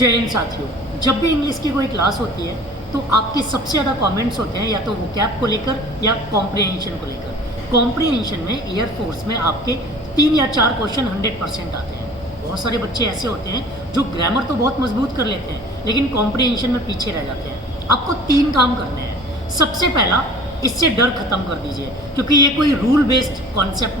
जय हिंद साथियों। जब भी इंग्लिश की कोई क्लास होती है तो आपके सबसे ज़्यादा कमेंट्स होते हैं या तो वोकैब को लेकर या कॉम्प्रिहेंशन को लेकर। कॉम्प्रिहेंशन में एयरफोर्स में आपके 3 या 4 क्वेश्चन 100% आते हैं। बहुत सारे बच्चे ऐसे होते हैं जो ग्रामर तो बहुत मजबूत कर लेते हैं लेकिन कॉम्प्रिहेंशन में पीछे रह जाते हैं। आपको 3 काम करने हैं। सबसे पहला, इससे डर खत्म कर दीजिए, क्योंकि ये कोई रूल बेस्ड कॉन्सेप्ट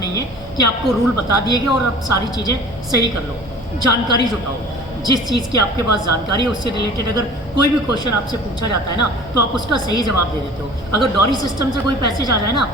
नहीं है कि आपको रूल बता दिए गए और आप सारी चीज़ें सही कर लो। जानकारी जुटाओ। जिस चीज़ की आपके पास जानकारी है उससे रिलेटेड अगर कोई भी क्वेश्चन आपसे पूछा जाता है ना तो आप उसका सही जवाब दे देते हो। अगर डॉरी सिस्टम से कोई पैसेज आ जाए ना,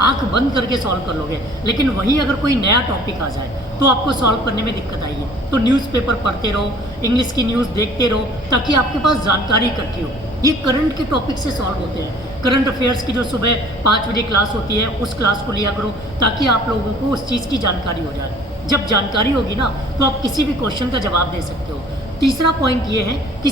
आंख बंद करके सॉल्व कर लोगे, लेकिन वहीं अगर कोई नया टॉपिक आ जाए तो आपको सॉल्व करने में दिक्कत आएगी। तो न्यूज़पेपर पढ़ते रहो, इंग्लिश की न्यूज़ देखते रहो, ताकि आपके पास जानकारी इकट्ठी हो। ये करंट के टॉपिक से सॉल्व होते हैं। करंट अफेयर्स की जो सुबह 5 बजे क्लास होती है उस क्लास को लिया करो, ताकि आप लोगों को उस चीज़ की जानकारी हो जाए। जब जानकारी होगी ना तो आप किसी भी क्वेश्चन का जवाब दे सकते हो। तीसरा पॉइंट ये है कि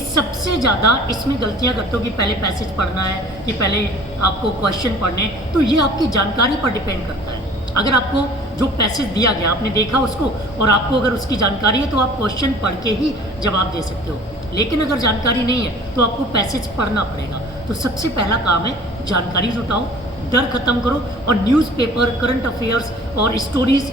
सबसे ज़्यादा इसमें गलतियां करते हो कि पहले पैसेज पढ़ना है कि पहले आपको क्वेश्चन पढ़ने, तो ये आपकी जानकारी पर डिपेंड करता है। अगर आपको जो पैसेज दिया गया आपने देखा उसको और आपको अगर उसकी जानकारी है तो आप क्वेश्चन पढ़ के ही जवाब दे सकते हो। लेकिन अगर जानकारी नहीं है तो आपको पैसेज पढ़ना पड़ेगा। तो सबसे पहला काम है जानकारी जुटाओ, डर खत्म करो और न्यूज़पेपर, करंट अफेयर्स और स्टोरीज,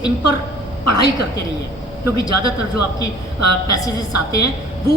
इन पर पढ़ाई करते रहिए, क्योंकि ज़्यादातर जो आपकी पैसेजेस आते हैं वो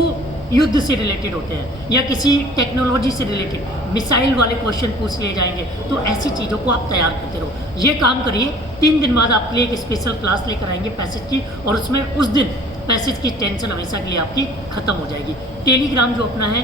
युद्ध से रिलेटेड होते हैं या किसी टेक्नोलॉजी से रिलेटेड मिसाइल वाले क्वेश्चन पूछ लिए जाएंगे। तो ऐसी चीज़ों को आप तैयार करते रहो। ये काम करिए। 3 दिन बाद आपके लिए एक स्पेशल क्लास लेकर आएंगे पैसेज की, और उसमें उस दिन पैसेज की टेंशन हमेशा के लिए आपकी ख़त्म हो जाएगी। टेलीग्राम जो अपना है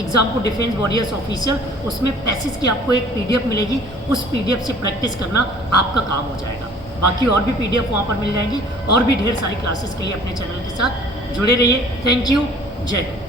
एग्जाम को डिफेंस वॉरियर्स ऑफिशियल, उसमें पैसेज की आपको एक PDF मिलेगी। उस PDF से प्रैक्टिस करना आपका काम हो जाएगा। बाकी और भी PDF वहाँ पर मिल जाएंगी और भी ढेर सारी क्लासेस के लिए अपने चैनल के साथ जुड़े रहिए। Thank you. जय हिंद।